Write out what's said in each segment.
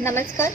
नमस्कार,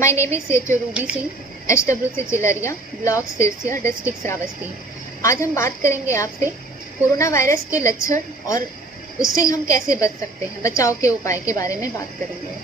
my name is CHO Ruby Singh, HWC Chilaria, block Sirsiya, district Shravasti. आज हम बात करेंगे आपसे कोरोना वायरस के लक्षण और उससे हम कैसे बच सकते हैं, बचाव के उपाय के बारे में बात करेंगे।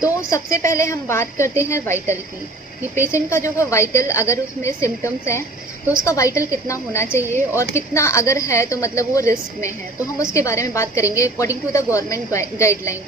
तो सबसे पहले हम बात करते हैं वाइटल की, कि पेशेंट का जो वाइटल अगर उसमें सिम्टम्स हैं तो उसका वाइटल कितना होना चाहिए और कितना अगर है तो मतलब वो रिस्क में है, तो हम उसके बारे में बात करेंगे according to the government guideline.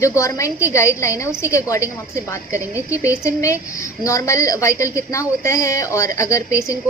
जो गवर्नमेंट की गाइडलाइन है उसी के अकॉर्डिंग हम आपसे बात करेंगे कि पेशेंट में नॉर्मल वाइटल कितना होता है और अगर पेशेंट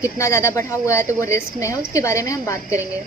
कितना ज़्यादा बढ़ा हुआ है तो वो रिस्क में है, उसके बारे में हम बात करेंगे।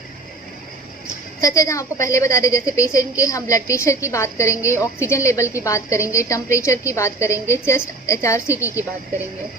सच है, हम आपको पहले बता दें, जैसे पेशेंट के हम ब्लड प्रेशर की बात करेंगे, ऑक्सीजन लेवल की बात करेंगे, टेम्परेचर की बात करेंगे, चेस्ट HRCT की बात करेंगे।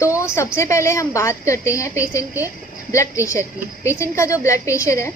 तो सबसे पहले हम बात करते हैं पेशेंट के ब्लड प्रेशर की। पेशेंट का जो ब्लड प्रेशर है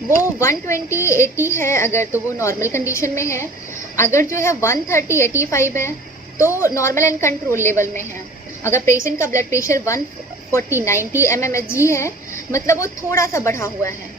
वो 120/80 है अगर, तो वो नॉर्मल कंडीशन में है। अगर जो है 130/85 है तो नॉर्मल एंड कंट्रोल लेवल में है। अगर पेशेंट का ब्लड प्रेशर 140/90 mmHg है मतलब वो थोड़ा सा बढ़ा हुआ है।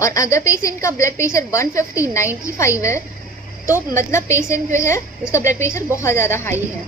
और अगर पेशेंट का ब्लड प्रेशर 150/95 है तो मतलब पेशेंट जो है उसका ब्लड प्रेशर बहुत ज़्यादा हाई है।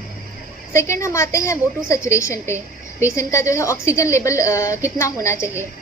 सेकेंड हम आते हैं O2 सैचुरेशन पे। पेशेंट का जो है ऑक्सीजन लेवल कितना होना चाहिए।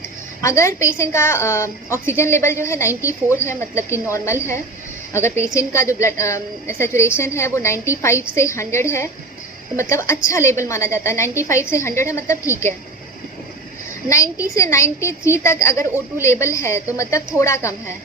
अगर पेशेंट का ऑक्सीजन लेवल जो है 94 है मतलब कि नॉर्मल है। अगर पेशेंट का जो ब्लड सैचुरेशन है वो 95 से 100 है तो मतलब अच्छा लेवल माना जाता है। 95 से 100 है मतलब ठीक है। 90 से 93 तक अगर O2 लेवल है तो मतलब थोड़ा कम है।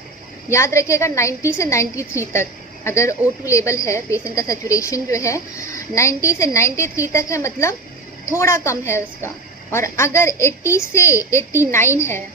याद रखिएगा, 90 से 93 तक अगर O2 लेवल है, पेशेंट का सैचुरेशन जो है 90 से 93 तक है मतलब थोड़ा कम है उसका। और अगर 80 से 89 है,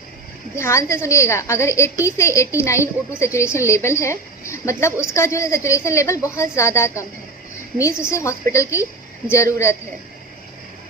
ध्यान से सुनिएगा, अगर 80 से 89 O2 सैचुरेशन लेवल है मतलब उसका जो है सैचुरेशन लेवल बहुत ज़्यादा कम है, मीन्स उसे हॉस्पिटल की ज़रूरत है।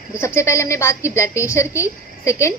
तो सबसे पहले हमने बात की ब्लड प्रेशर की, सेकेंड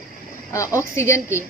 ऑक्सीजन की।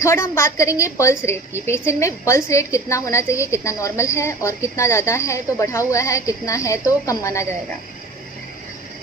थर्ड हम बात करेंगे पल्स रेट की। पेशेंट में पल्स रेट कितना होना चाहिए, कितना नॉर्मल है और कितना ज़्यादा है तो बढ़ा हुआ है, कितना है तो कम माना जाएगा।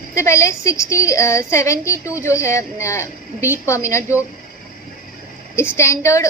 सबसे पहले 72 जो है बीट पर मिनट, जो स्टैंडर्ड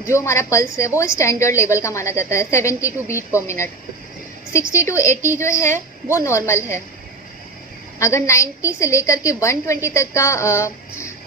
जो हमारा पल्स है वो स्टैंडर्ड लेवल का माना जाता है, 72 बीट पर मिनट। 60 to 80 जो है वो नॉर्मल है। अगर 90 से लेकर के 120 तक का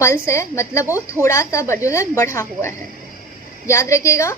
पल्स है मतलब वो थोड़ा सा जो है बढ़ा हुआ है। याद रखिएगा,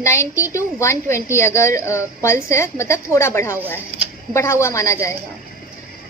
90 to 120 अगर पल्स है मतलब थोड़ा बढ़ा हुआ है, बढ़ा हुआ माना जाएगा।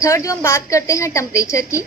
थर्ड जो हम बात करते हैं टेम्परेचर की।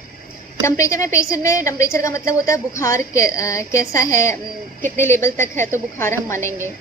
टेम्परेचर में पेशेंट में टेम्परेचर का मतलब होता है बुखार कैसा है, कितने लेवल तक है तो बुखार हम मानेंगे।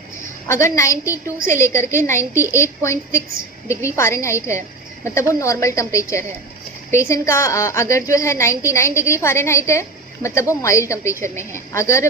अगर 92 से लेकर के 98.6 डिग्री फ़ारेनहाइट है मतलब वो नॉर्मल टेम्परेचर है। पेशेंट का अगर जो है 99 डिग्री फ़ारेनहाइट है मतलब वो माइल्ड टेम्परेचर में है। अगर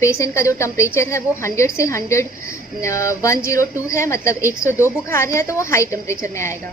पेशेंट का जो टेम्परेचर है वो 100 से 102 है मतलब 102 बुखार है तो वो हाई टेम्परेचर में आएगा।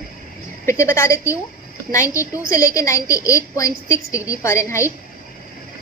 फिर से बता देती हूँ, 92 से लेके 98.6 डिग्री फ़ारेनहाइट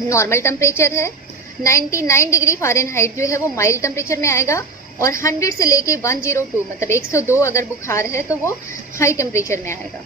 नॉर्मल टेम्परेचर है। 99 डिग्री फ़ारेनहाइट जो है वो माइल्ड टेम्परेचर में आएगा। और 100 से लेके 102 मतलब 102 अगर बुखार है तो वो हाई टेम्परेचर में आएगा।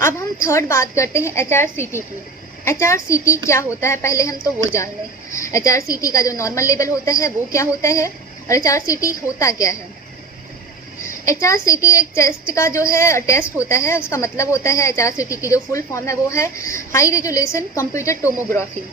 अब हम थर्ड बात करते हैं HRCT की। HRCT क्या होता है पहले हम तो वो जान लें। HRCT का जो नॉर्मल लेवल होता है वो क्या होता है और HRCT होता क्या है। HRCT एक चेस्ट का जो है टेस्ट होता है, उसका मतलब होता है HRCT की जो फुल फॉर्म है वो है हाई रेजोल्यूशन कंप्यूटर टोमोग्राफी।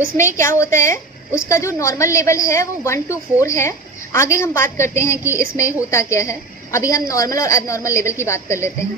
उसमें क्या होता है, उसका जो नॉर्मल लेवल है वो 1 to 4 है। आगे हम बात करते हैं कि इसमें होता क्या है। अभी हम नॉर्मल और एबनॉर्मल लेवल की बात कर लेते हैं।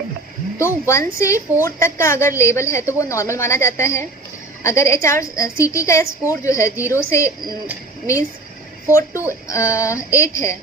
तो 1 से 4 तक का अगर लेवल है तो वो नॉर्मल माना जाता है। अगर HRCT का स्कोर जो है 0 से मीन्स 4 to 8 है,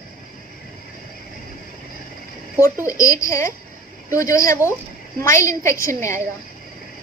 4 to 8 है तो जो है वो माइल्ड इन्फेक्शन में आएगा।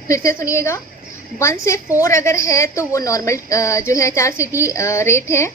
फिर से सुनिएगा, 1 से 4 अगर है तो वो नॉर्मल जो है HRCT रेट है,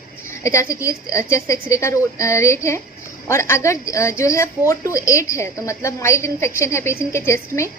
HRCT चेस्ट एक्सरे का रेट है। और अगर जो है 4 to 8 है तो मतलब माइल्ड इन्फेक्शन है पेशेंट के चेस्ट में।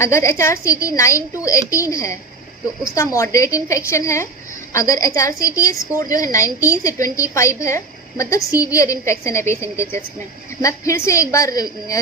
अगर HRCT 9 to 18 है तो उसका मॉडरेट इन्फेक्शन है। अगर HRCT स्कोर जो है 19 से 25 है मतलब सीवियर इन्फेक्शन है पेशेंट के चेस्ट में। मैं फिर से एक बार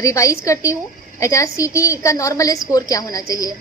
रिवाइज करती हूँ, HRCT का नॉर्मल स्कोर क्या होना चाहिए।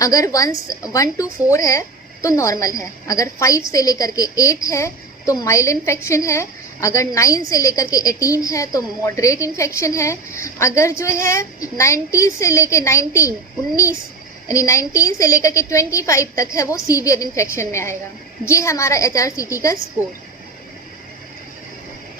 अगर 1 to 4 है तो नॉर्मल है। अगर 5 से लेकर के 8 है तो माइल्ड इन्फेक्शन है। अगर 9 से लेकर के 18 है तो मॉडरेट इन्फेक्शन है। अगर जो है 90 से लेकर 19 यानी 19 से लेकर के 25 तक है वो सीवियर इन्फेक्शन में आएगा। ये हमारा HRCT का स्कोर।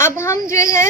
अब हम जो है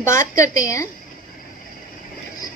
बात करते हैं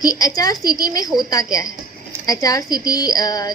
कि HRCT में होता क्या है। HRCT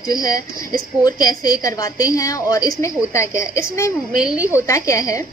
जो है स्कोर कैसे करवाते हैं और इसमें होता क्या है। इसमें मेनली होता क्या है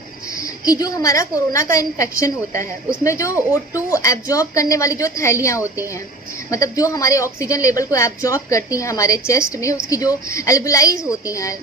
कि जो हमारा कोरोना का इन्फेक्शन होता है उसमें जो O2 एब्जॉर्ब करने वाली जो थैलियाँ होती हैं, मतलब जो हमारे ऑक्सीजन लेवल को एब्जॉर्ब करती हैं हमारे चेस्ट में, उसकी जो एल्बुलाइज होती हैं,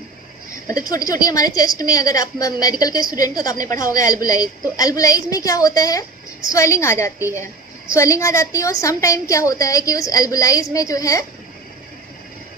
मतलब छोटी छोटी हमारे चेस्ट में, अगर आप मेडिकल के स्टूडेंट हो तो आपने पढ़ा होगा एल्बुलाइज। तो एल्बुलाइज में क्या होता है, स्वेलिंग आ जाती है, और सम टाइम क्या होता है कि उस एल्बुलाइज में जो है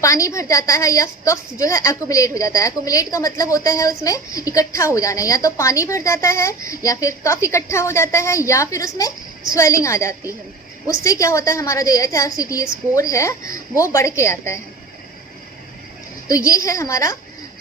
पानी भर जाता है या कफ जो है एक्यूमुलेट हो जाता है। एक्यूमुलेट का मतलब होता है उसमें इकट्ठा हो जाना, या तो पानी भर जाता है या फिर कफ इकट्ठा हो जाता है या फिर उसमें स्वेलिंग आ जाती है। उससे क्या होता है, हमारा जो HRCT स्कोर है वो बढ़ के आता है। तो ये है हमारा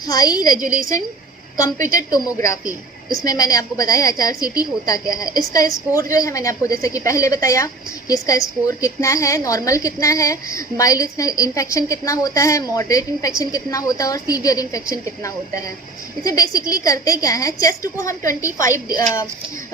हाई रेजोल्यूशन कंप्यूटेड टोमोग्राफी। इसमें मैंने आपको बताया HRCT होता क्या है। इसका स्कोर जो है मैंने आपको जैसे कि पहले बताया कि इसका स्कोर कितना है, नॉर्मल कितना है, माइल्ड इन्फेक्शन कितना होता है, मॉडरेट इन्फेक्शन कितना होता है और सीवियर इन्फेक्शन कितना होता है। इसे बेसिकली करते क्या है, चेस्ट को हम 25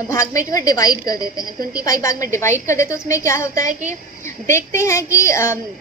भाग में जो है डिवाइड कर देते हैं। 25 भाग में डिवाइड कर देते हैं। उसमें क्या होता है कि देखते हैं कि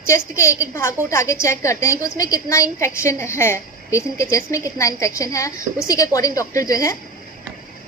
चेस्ट के एक एक भाग को उठा के चेक करते हैं कि उसमें कितना इन्फेक्शन है, पेशेंट के चेस्ट में कितना इन्फेक्शन है। उसी के अकॉर्डिंग डॉक्टर जो है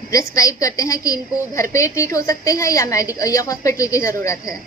प्रेस्क्राइब करते हैं कि इनको घर पे ट्रीट हो सकते हैं या हॉस्पिटल की ज़रूरत है।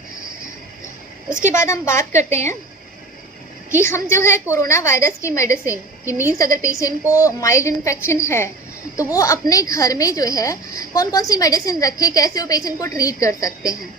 उसके बाद हम बात करते हैं कि हम जो है कोरोना वायरस की मेडिसिन की मीन्स, अगर पेशेंट को माइल्ड इन्फेक्शन है तो वो अपने घर में जो है कौन कौन सी मेडिसिन रखे, कैसे वो पेशेंट को ट्रीट कर सकते हैं।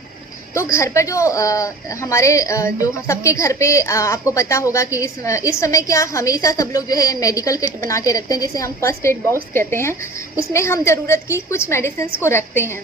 तो घर पर जो हमारे जो सबके घर पे आपको पता होगा कि इस समय क्या हमेशा सब लोग जो है मेडिकल किट बना के रखते हैं, जिसे हम फर्स्ट एड बॉक्स कहते हैं। उसमें हम ज़रूरत की कुछ मेडिसिन को रखते हैं।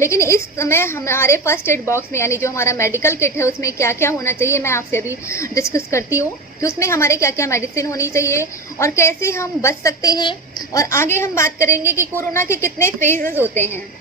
लेकिन इस समय हमारे फर्स्ट एड बॉक्स में यानी जो हमारा मेडिकल किट है उसमें क्या क्या होना चाहिए, मैं आपसे अभी डिस्कस करती हूँ कि उसमें हमारे क्या क्या मेडिसिन होनी चाहिए और कैसे हम बच सकते हैं। और आगे हम बात करेंगे कि कोरोना के कितने फेजेस होते हैं,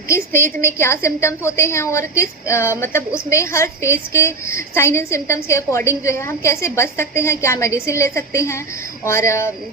किस फेज में क्या सिम्टम्स होते हैं और किस मतलब उसमें हर फेज के साइन एंड सिम्टम्स के अकॉर्डिंग जो है हम कैसे बच सकते हैं, क्या मेडिसिन ले सकते हैं और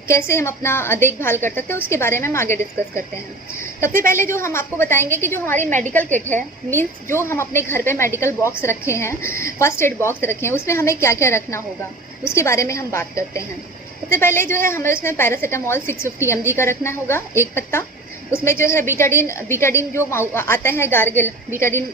कैसे हम अपना देखभाल कर सकते हैं, उसके बारे में हम आगे डिस्कस करते हैं। सबसे पहले जो हम आपको बताएंगे कि जो हमारी मेडिकल किट है, मीन्स जो हम अपने घर पे मेडिकल बॉक्स रखे हैं, फर्स्ट एड बॉक्स रखे हैं, उसमें हमें क्या क्या रखना होगा उसके बारे में हम बात करते हैं। सबसे पहले जो है हमें उसमें पैरासीटामोल 650 mg का रखना होगा, एक पत्ता। उसमें जो है बीटाडीन जो आता है गार्गल, बीटाडीन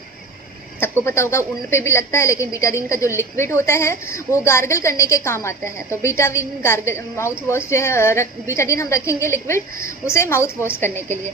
सबको पता होगा उन पे भी लगता है, लेकिन बीटाडीन का जो लिक्विड होता है वो गार्गल करने के काम आता है। तो बीटाडीन गार्गल माउथ वॉश जो है बीटाडीन हम रखेंगे लिक्विड, उसे माउथ वॉश करने के लिए।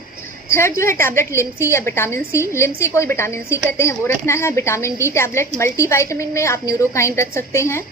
थर्ड जो है टैबलेट लिम्सी या विटामिन सी, लिम्सी को विटामिन सी कहते हैं, वो रखना है। विटामिन डी टैबलेट, मल्टीवाइटामिन में आप न्यूरोकाइन रख सकते हैं,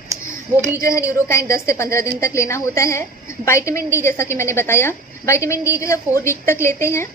वो भी जो है न्यूरोकाइन 10 से 15 दिन तक लेना होता है। विटामिन डी जैसा कि मैंने बताया, विटामिन डी जो है 4 वीक तक लेते हैं,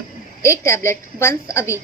एक tablet once a week.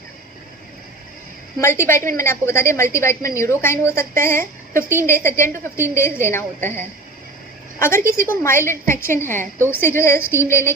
Multivitamin मैंने आपको बता दिया, मल्टीवाइटामिन न्यूरोकाइन हो सकता है, 15 डेज तक 10 to 15 डेज लेना होता है। अगर किसी को माइल्ड इन्फेक्शन है तो उससे जो है स्टीम लेने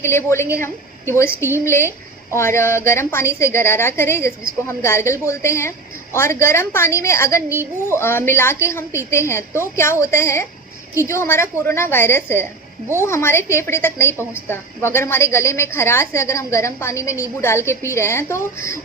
के लिए बोलेंगे हम कि वो स्टीम ले और गर्म पानी से गरारा करे, जिसको हम गार्गल बोलते हैं। और गर्म पानी में अगर नींबू मिला के हम पीते हैं तो क्या होता है कि जो हमारा कोरोना वायरस है वो हमारे फेफड़े तक नहीं पहुंचता। वो अगर हमारे गले में खराश है, अगर हम गर्म पानी में नींबू डाल के पी रहे हैं तो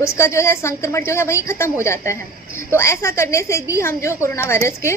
उसका जो है संक्रमण जो है वहीं ख़त्म हो जाता है। तो ऐसा करने से भी हम जो कोरोना वायरस के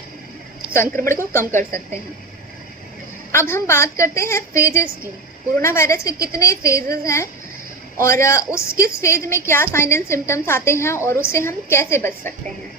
संक्रमण को कम कर सकते हैं। अब हम बात करते हैं फेजेस की। कोरोना वायरस के कितने फेजेस हैं और उस किस फेज में क्या साइन एंड सिम्टम्स आते हैं और उससे हम कैसे बच सकते हैं।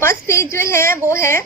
फर्स्ट फेज जो है वो है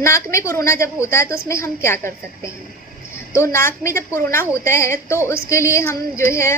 नाक में कोरोना जब होता है तो उसमें हम क्या कर सकते हैं। तो नाक में जब कोरोना होता है तो उसके लिए हम जो है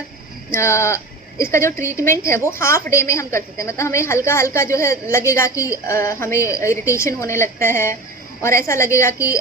इसका जो ट्रीटमेंट है वो हाफ डे में हम कर सकते हैं। मतलब हमें हल्का हल्का जो है लगेगा कि हमें इरिटेशन होने लगता है और ऐसा लगेगा कि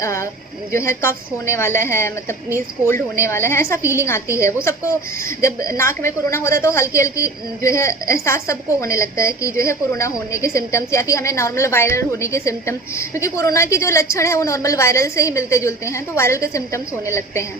जो है कफ होने वाला है, मतलब मीन्स कोल्ड होने वाला है, ऐसा फीलिंग आती है। वो सबको जब नाक में कोरोना होता है तो हल्की हल्की जो है एहसास सबको होने लगता है कि जो है कोरोना होने के सिम्टम्स या फिर हमें नॉर्मल वायरल होने के सिम्टम, क्योंकि कोरोना के जो लक्षण है वो नॉर्मल वायरल से ही मिलते जुलते हैं, तो वायरल के सिम्टम्स होने लगते हैं।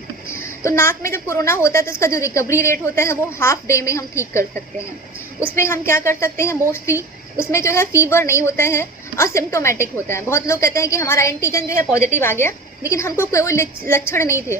तो नाक में जब कोरोना होता है तो उसका जो रिकवरी रेट होता है वो हाफ डे में हम ठीक कर सकते हैं। उसमें हम क्या कर सकते हैं, मोस्टली उसमें जो है फीवर नहीं होता है, असिम्प्टोमेटिक होता है। बहुत लोग कहते हैं कि हमारा एंटीजन जो है पॉजिटिव आ गया लेकिन हमको कोई लक्षण नहीं थे,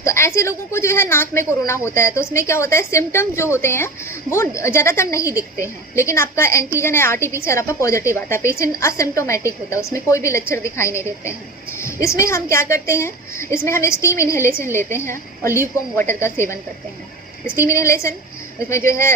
तो ऐसे लोगों को जो है नाक में कोरोना होता है। तो उसमें क्या होता है, सिम्टम्स जो होते हैं वो ज़्यादातर नहीं दिखते हैं, लेकिन आपका एंटीजन है आरटीपीसीआर आपका पॉजिटिव आता है, पेशेंट असिम्प्टोमेटिक होता है, उसमें कोई भी लक्षण दिखाई नहीं देते हैं। इसमें हम क्या करते हैं, इसमें हम स्टीम इन्हेलेशन लेते हैं और ल्यूकवार्म वाटर का सेवन करते हैं। स्टीम इन्हेलेशन, इसमें जो है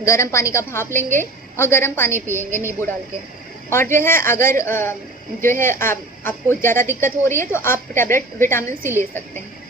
गर्म पानी का भाप लेंगे और गर्म पानी पिएंगे नींबू डाल के। और जो है अगर जो है आपको ज़्यादा दिक्कत हो रही है तो आप टैबलेट विटामिन सी ले सकते हैं।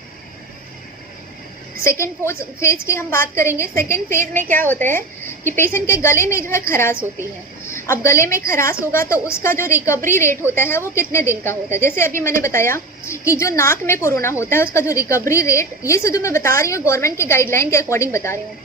सेकेंड फेज की हम बात करेंगे। सेकेंड फेज में क्या होता है कि पेशेंट के गले में जो है खराश होती है। अब गले में खराश होगा तो उसका जो रिकवरी रेट होता है वो कितने दिन का होता है। जैसे अभी मैंने बताया कि जो नाक में कोरोना होता है उसका जो रिकवरी रेट, ये जो मैं बता रही हूँ गवर्नमेंट के गाइडलाइन के अकॉर्डिंग बता रही हूँ।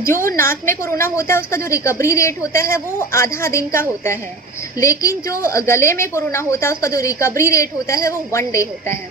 जो नाक में कोरोना होता है उसका जो रिकवरी रेट होता है वो आधा दिन का होता है, लेकिन जो गले में कोरोना होता है उसका जो रिकवरी रेट होता है वो 1 डे होता है।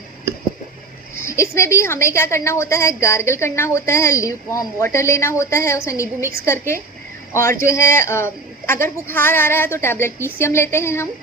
इसमें भी हमें क्या करना होता है, गार्गल करना होता है, ल्यूकवार्म वाटर लेना होता है उसमें नींबू मिक्स करके। और जो है अगर बुखार आ रहा है तो टैबलेट पीसीएम लेते हैं हम।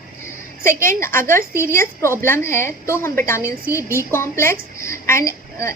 सेकेंड, अगर सीरियस प्रॉब्लम है तो हम vitamin C, B complex and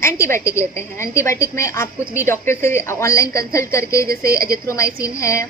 antibiotic लेते हैं। एंटीबायोटिक में आप कुछ भी डॉक्टर से ऑनलाइन कंसल्ट करके, जैसे एजिथ्रोमाइसिन है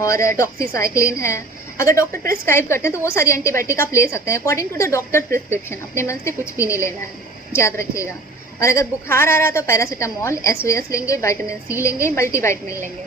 और डॉक्सीसाइक्लिन है, अगर डॉक्टर प्रिस्क्राइब करते हैं तो वो सारी एंटीबायोटिक आप ले सकते हैं according to the doctor prescription. अपने मन से कुछ भी नहीं लेना है, याद रखिएगा। और अगर बुखार आ रहा है तो पैरासीटामोल, SOS लेंगे, विटामिन सी लेंगे, मल्टीविटामिन लेंगे।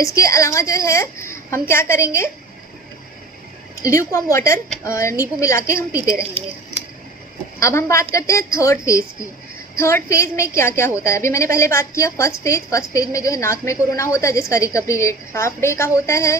इसके अलावा जो है हम क्या करेंगे, ल्यूकवार्म वाटर नींबू मिला के हम पीते रहेंगे। अब हम बात करते हैं थर्ड फेज की। थर्ड फेज में क्या क्या होता है, अभी मैंने पहले बात किया फर्स्ट फेज में जो है नाक में कोरोना होता है जिसका रिकवरी रेट हाफ डे का होता है।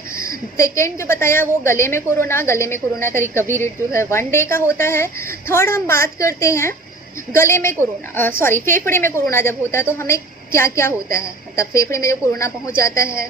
सेकेंड जो बताया वो गले में कोरोना का रिकवरी रेट जो है 1 डे का होता है। थर्ड हम बात करते हैं गले में कोरोना, फेफड़े में कोरोना जब होता है तो हमें क्या क्या होता है। मतलब फेफड़े में जब कोरोना पहुंच जाता है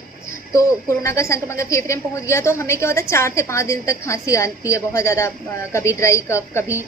तो कोरोना का संक्रमण अगर फेफड़े में पहुंच गया तो हमें क्या होता है, 4 से 5 दिन तक खांसी आती है बहुत ज़्यादा, कभी ड्राई कफ, कभी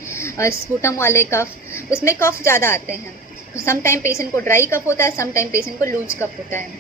स्पुटम वाले कफ, उसमें कफ ज़्यादा आते हैं। सम टाइम पेशेंट को ड्राई कफ होता है, सम टाइम पेशेंट को लूज कफ होता है।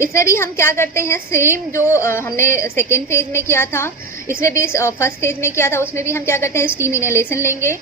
इसमें भी हम क्या करते हैं, सेम जो हमने सेकेंड फेज में किया था, इसमें भी फर्स्ट फेज में किया था, उसमें भी हम क्या करते हैं, स्टीम इनहेलेशन लेंगे,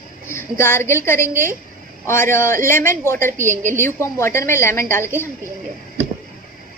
गार्गल करेंगे और लेमन वाटर पिएंगे। ल्यूकवार्म वाटर में लेमन डाल के हम पिएंगे।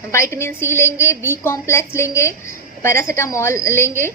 विटामिन सी लेंगे, बी कॉम्प्लेक्स लेंगे, पैरासीटामोल लेंगे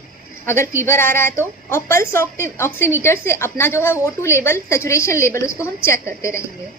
अगर फीवर आ रहा है तो, और पल्स ऑक्सीमीटर से अपना जो है O2 लेवल, सैचुरेशन लेवल, उसको हम चेक करते रहेंगे।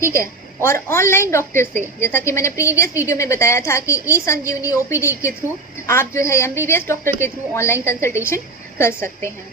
ठीक है। और ऑनलाइन डॉक्टर से, जैसा कि मैंने प्रीवियस वीडियो में बताया था कि ई-संजीवनी OPD के थ्रू आप जो है MBBS डॉक्टर के थ्रू ऑनलाइन कंसल्टेशन कर सकते हैं।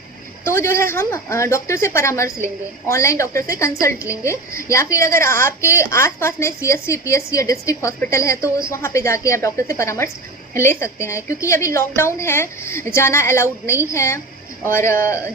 तो जो है हम डॉक्टर से परामर्श लेंगे, ऑनलाइन डॉक्टर से कंसल्ट लेंगे, या फिर अगर आपके आसपास में CSC, PSC या डिस्ट्रिक्ट हॉस्पिटल है तो उस वहाँ पे जाके आप डॉक्टर से परामर्श ले सकते हैं। क्योंकि अभी लॉकडाउन है, जाना अलाउड नहीं है, और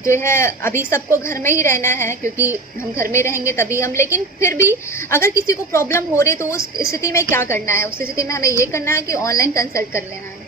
जो है अभी सबको घर में ही रहना है, क्योंकि हम घर में रहेंगे तभी हम, लेकिन फिर भी अगर किसी को प्रॉब्लम हो रही है तो उस स्थिति में क्या करना है, उस स्थिति में हमें ये करना है कि ऑनलाइन कंसल्ट कर लेना है।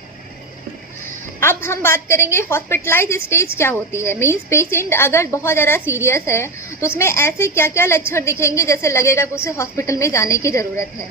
अब हम बात करेंगे हॉस्पिटलाइज स्टेज क्या होती है। मींस पेशेंट अगर बहुत ज़्यादा सीरियस है तो उसमें ऐसे क्या क्या लक्षण दिखेंगे जैसे लगेगा कि उसे हॉस्पिटल में जाने की ज़रूरत है।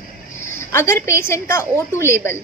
अगर पेशेंट का O2 लेवल,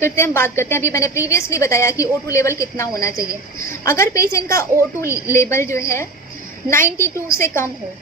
फिर से हम बात करते हैं, अभी मैंने प्रीवियसली बताया कि O2 लेवल कितना होना चाहिए। अगर पेशेंट का O2 लेवल जो है 92 से कम हो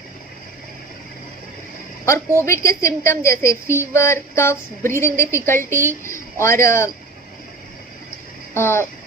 और कोविड के सिम्टम जैसे फीवर, कफ, ब्रीदिंग डिफिकल्टी और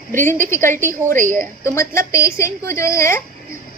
ब्रीदिंग डिफिकल्टी हो रही है तो मतलब पेशेंट को जो है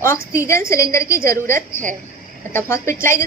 ऑक्सीजन सिलेंडर की ज़रूरत है। मतलब हॉस्पिटलाइज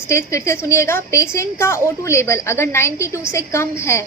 स्टेज फिर से सुनिएगा, पेशेंट का O2 लेवल अगर 92 से कम है,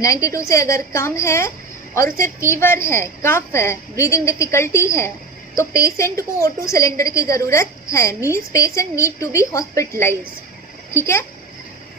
92 से अगर कम है और उसे फीवर है, कफ है, ब्रीदिंग डिफिकल्टी है तो पेशेंट को O2 सिलेंडर की ज़रूरत है। Means patient need to be hospitalize. ठीक है।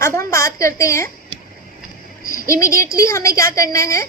अब हम बात करते हैं इमीडिएटली हमें क्या करना है,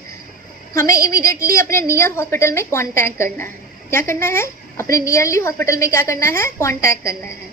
हमें इमीडिएटली अपने नियर हॉस्पिटल में कांटेक्ट करना है। क्या करना है, अपने नियरली हॉस्पिटल में क्या करना है, कांटेक्ट करना है।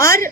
और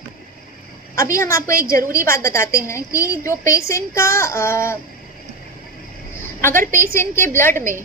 अभी हम आपको एक ज़रूरी बात बताते हैं कि जो पेशेंट का अगर पेशेंट के ब्लड में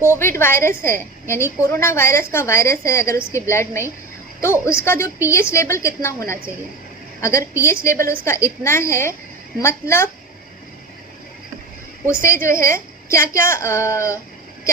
कोविड वायरस है, यानी कोरोना वायरस का वायरस है अगर उसके ब्लड में, तो उसका जो पीएच लेवल कितना होना चाहिए। अगर पीएच लेवल उसका इतना है, मतलब उसे जो है क्या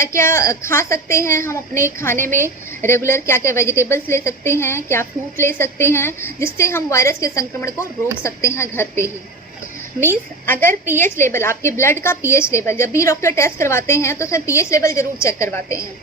क्या खा सकते हैं हम अपने खाने में रेगुलर, क्या क्या वेजिटेबल्स ले सकते हैं, क्या फ्रूट ले सकते हैं, जिससे हम वायरस के संक्रमण को रोक सकते हैं घर पे ही। मीन्स अगर पीएच लेवल, आपके ब्लड का पीएच लेवल, जब भी डॉक्टर टेस्ट करवाते हैं तो उसमें पीएच लेवल जरूर चेक करवाते हैं।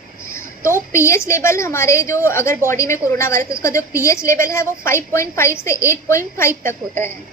तो पीएच लेवल हमारे जो अगर बॉडी में कोरोना वायरस, उसका जो पीएच लेवल है वो 5.5 से 8.5 तक होता है।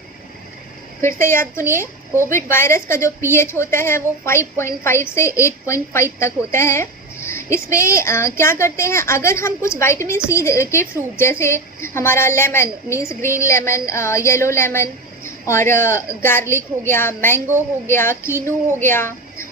फिर से याद सुनिए, कोविड वायरस का जो पीएच होता है वो 5.5 से 8.5 तक होता है। इसमें क्या करते हैं, अगर हम कुछ विटामिन सी के फ्रूट, जैसे हमारा lemon means green lemon, yellow lemon, और गार्लिक हो गया, मैंगो हो गया, कीनू हो गया,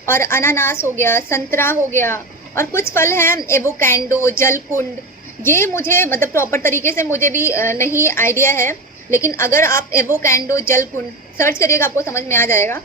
और अनानास हो गया, संतरा हो गया, और कुछ फल हैं एवोकेडो, जलकुंड। ये मुझे मतलब प्रॉपर तरीके से मुझे भी नहीं आइडिया है, लेकिन अगर आप एवोकेडो, जलकुंड सर्च करिएगा आपको समझ में आ जाएगा।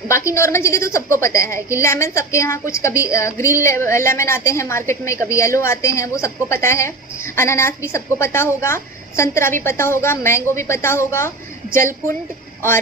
बाकी नॉर्मल चीज़ें तो सबको पता है कि लेमन सबके यहाँ कुछ, कभी ग्रीन लेमन आते हैं मार्केट में, कभी येलो आते हैं, वो सबको पता है। अनानास भी सबको पता होगा, संतरा भी पता होगा, मैंगो भी पता होगा, जलकुंड और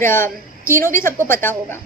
कीनो भी सबको पता होगा।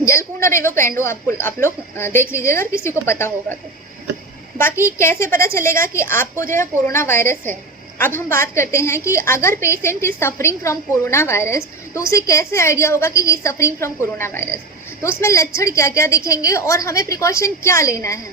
जलकुंड और एवोकेडो आप लोग देख लीजिएगा अगर किसी को पता होगा तो। बाकी कैसे पता चलेगा कि आपको जो है कोरोना वायरस है। अब हम बात करते हैं कि अगर patient is suffering from corona virus तो उसे कैसे आइडिया होगा कि he is suffering from corona virus. तो उसमें लक्षण क्या क्या दिखेंगे और हमें प्रिकॉशन क्या लेना है।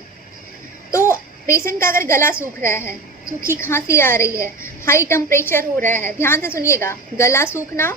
तो पेशेंट का अगर गला सूख रहा है, सूखी खांसी आ रही है, हाई टेम्परेचर हो रहा है, ध्यान से सुनिएगा, गला सूखना,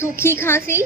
सूखी खांसी,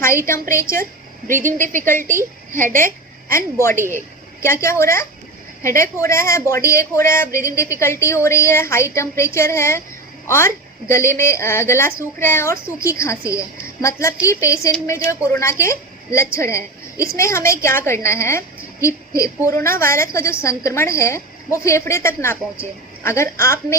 high temperature, breathing difficulty, headache and body एक। क्या क्या हो रहा है, हेडेक हो रहा है, बॉडी एक हो रहा है, ब्रीदिंग डिफिकल्टी हो रही है, हाई टेम्परेचर है, और गले में गला सूख रहा है और सूखी खांसी है। मतलब कि पेशेंट में जो कोरोना के लक्षण हैं। इसमें हमें क्या करना है कि कोरोना वायरस का जो संक्रमण है वो फेफड़े तक ना पहुंचे। अगर आप में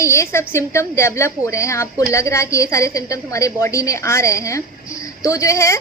ये सब सिम्टम डेवलप हो रहे हैं, आपको लग रहा है कि ये सारे सिम्टम्स हमारे बॉडी में आ रहे हैं, तो जो है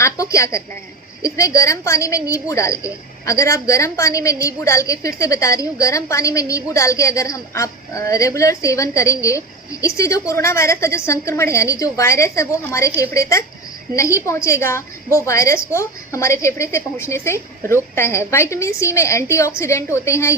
आपको क्या करना है, इसमें गर्म पानी में नींबू डाल के, अगर आप गर्म पानी में नींबू डाल के, फिर से बता रही हूँ, गर्म पानी में नींबू डाल के अगर आप रेगुलर सेवन करेंगे, इससे जो कोरोना वायरस का जो संक्रमण है, यानी जो वायरस है वो हमारे फेफड़े तक नहीं पहुंचेगा, वो वायरस को हमारे फेफड़े से पहुंचने से रोकता है। विटामिन सी में एंटीऑक्सीडेंट होते हैं,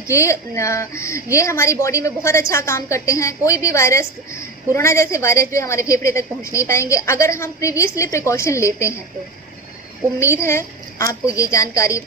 ये हमारी बॉडी में बहुत अच्छा काम करते हैं। कोई भी वायरस, कोरोना जैसे वायरस जो है हमारे फेफड़े तक पहुंच नहीं पाएंगे अगर हम प्रीवियसली प्रिकॉशन लेते हैं। तो उम्मीद है आपको ये जानकारी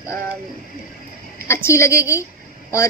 अच्छी लगेगी, और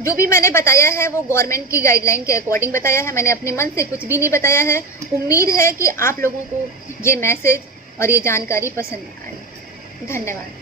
जो भी मैंने बताया है वो गवर्नमेंट की गाइडलाइन के अकॉर्डिंग बताया है, मैंने अपने मन से कुछ भी नहीं बताया है। उम्मीद है कि आप लोगों को ये मैसेज और ये जानकारी पसंद आए। धन्यवाद।